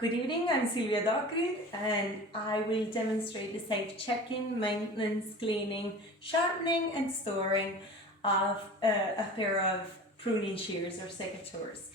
Good evening, I'm Silvia Dockrill and I will demonstrate the safe check-in, maintenance, cleaning, sharpening and storing of a pair of pruning shears or secateurs.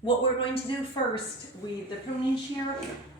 What we're going to do first with the pruning shear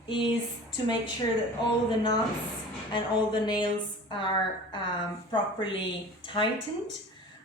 is to make sure that all the knots and all the nails are properly tightened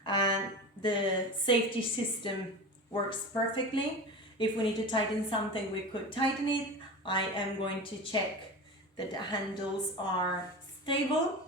and the safety system works perfectly. If we need to tighten something, we could tighten it. I am going to check that the handles are stable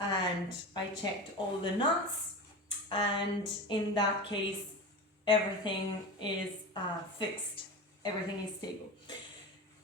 and I checked all the knots, and in that case everything is fixed, everything is stable.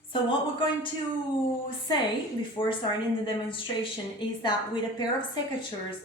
So what we're going to say before starting the demonstration is that with a pair of secateurs,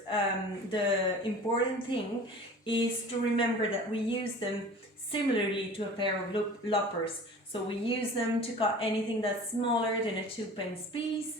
the important thing is to remember that we use them similarly to a pair of loppers. So we use them to cut anything that's smaller than a 2-pence piece.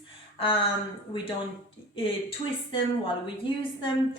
We don't twist them while we use them.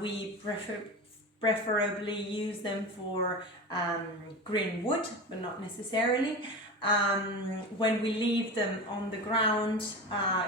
We preferably use them for green wood, but not necessarily. When we leave them on the ground,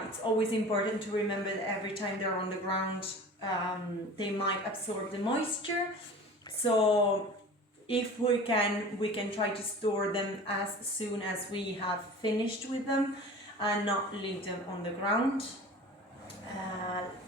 it's always important to remember that every time they're on the ground, they might absorb the moisture. So if we can try to store them as soon as we have finished with them and not leave them on the ground.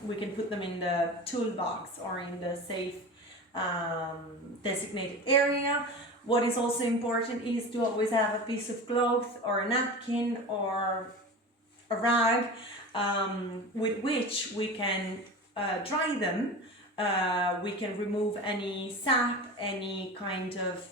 We can put them in the toolbox or in the safe designated area. What is also important is to always have a piece of cloth or a napkin or a rag with which we can dry them. We can remove any sap, any kind of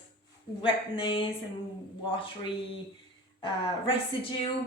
wetness and watery residue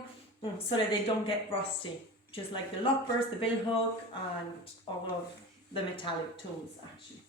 so that they don't get rusty, just like the loppers, the bill hook and all of the metallic tools actually.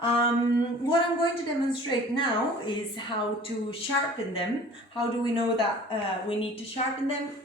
What I'm going to demonstrate now is how to sharpen them. How do we know that we need to sharpen them?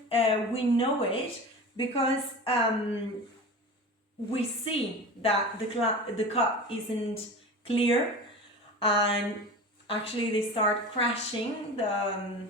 We know it because we see that the cut isn't clear, and actually they start crashing the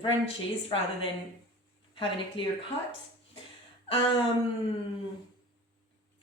branches rather than having a clear cut.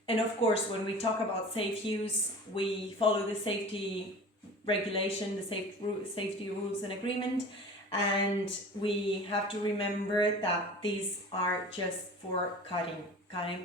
And of course, when we talk about safe use, we follow the safety regulation, the safety rules and agreement, and we have to remember that these are just for cutting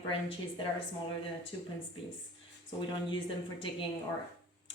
branches that are smaller than a 2-pence piece. So we don't use them for digging or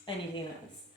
anything else.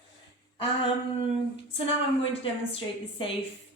So now I'm going to demonstrate the safe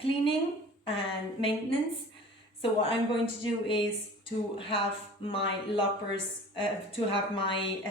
cleaning and maintenance. So what I'm going to do is to have my loppers, to have my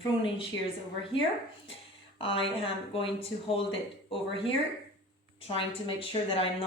pruning shears over here. I am going to hold it over here, trying to make sure that I'm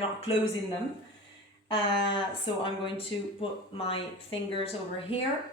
not closing them. So I'm going to put my fingers over here,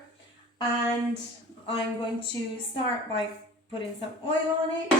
and I'm going to start by putting some oil on it,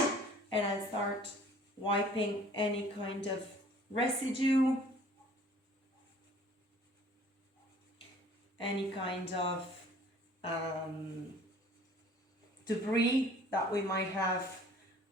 and I start wiping any kind of residue, any kind of debris that we might have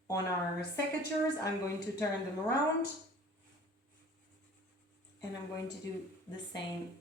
on our secateurs. I'm going to turn them around, and I'm going to do the same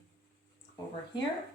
over here.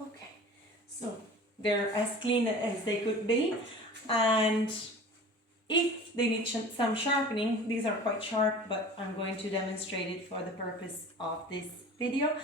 Okay, so they're as clean as they could be, and if they need some sharpening, these are quite sharp, but I'm going to demonstrate it for the purpose of this video.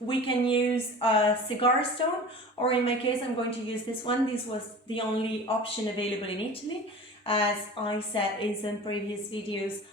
We can use a cigar stone, or in my case I'm going to use this one. This was the only option available in Italy. As I said in some previous videos,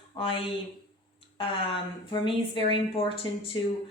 for me it's very important to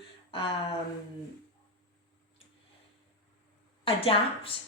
adapt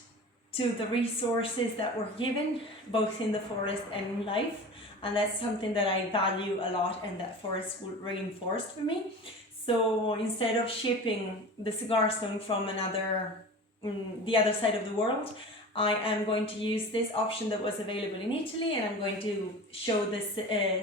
to the resources that we're given, both in the forest and in life, and that's something that I value a lot and that forest will reinforce for me. So instead of shipping the cigar stone from the other side of the world, I am going to use this option that was available in Italy, and I'm going to show this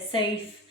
safe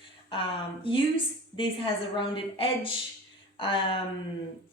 use. This has a rounded edge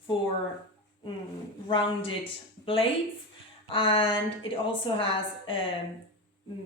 for rounded blades, and it also has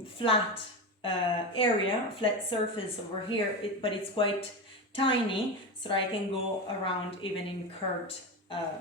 flat flat surface over here, but it's quite tiny, so that I can go around even in curved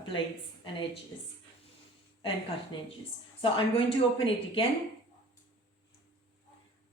blades and edges and cutting edges. So I'm going to open it again,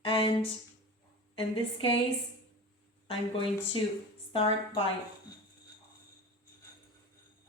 and in this case I'm going to start by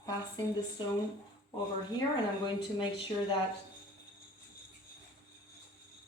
passing the stone over here, and I'm going to make sure that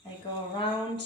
I go around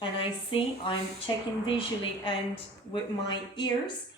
and I see, I'm checking visually and with my ears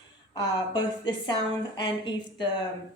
both the sound and if the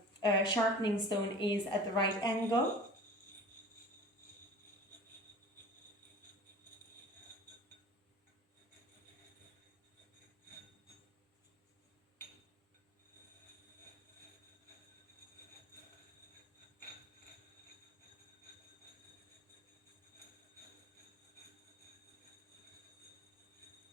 sharpening stone is at the right angle.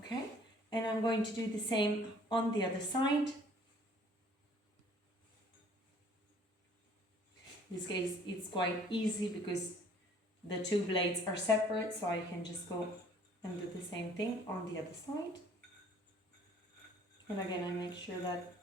Okay, and I'm going to do the same on the other side. In this case it's quite easy because the two blades are separate, so I can just go and do the same thing on the other side. And again, I make sure that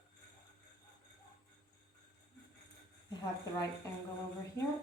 I have the right angle over here.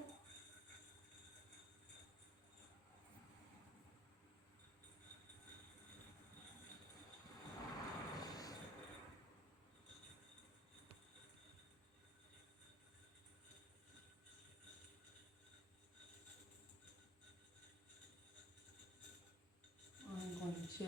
I'm going to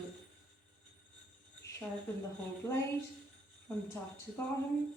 sharpen the whole blade from top to bottom.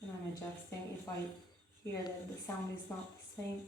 And I'm adjusting if I hear that the sound is not the same,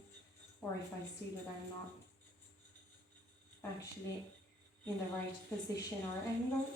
or if I see that I'm not actually in the right position or angle.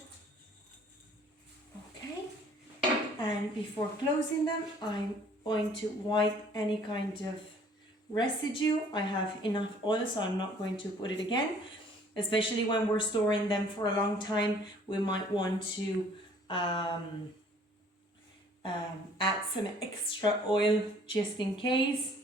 Okay, and before closing them, I'm going to wipe any kind of residue. I have enough oil, so I'm not going to put it again. Especially when we're storing them for a long time, we might want to add some extra oil just in case,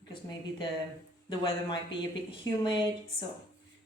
because maybe the weather might be a bit humid, so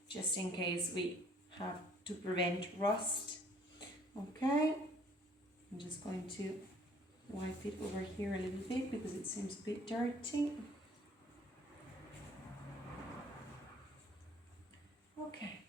just in case we have to prevent rust. Okay, I'm just going to wipe it over here a little bit because it seems a bit dirty. Okay,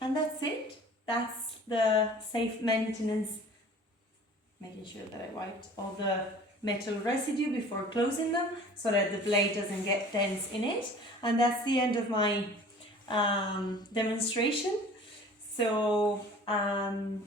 and that's it. That's the safe maintenance, making sure that I wiped all the metal residue before closing them so that the blade doesn't get dense in it. And that's the end of my demonstration. So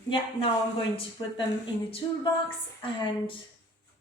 yeah, now I'm going to put them in the toolbox, and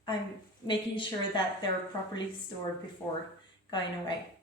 I'm making sure that they're properly stored before going away.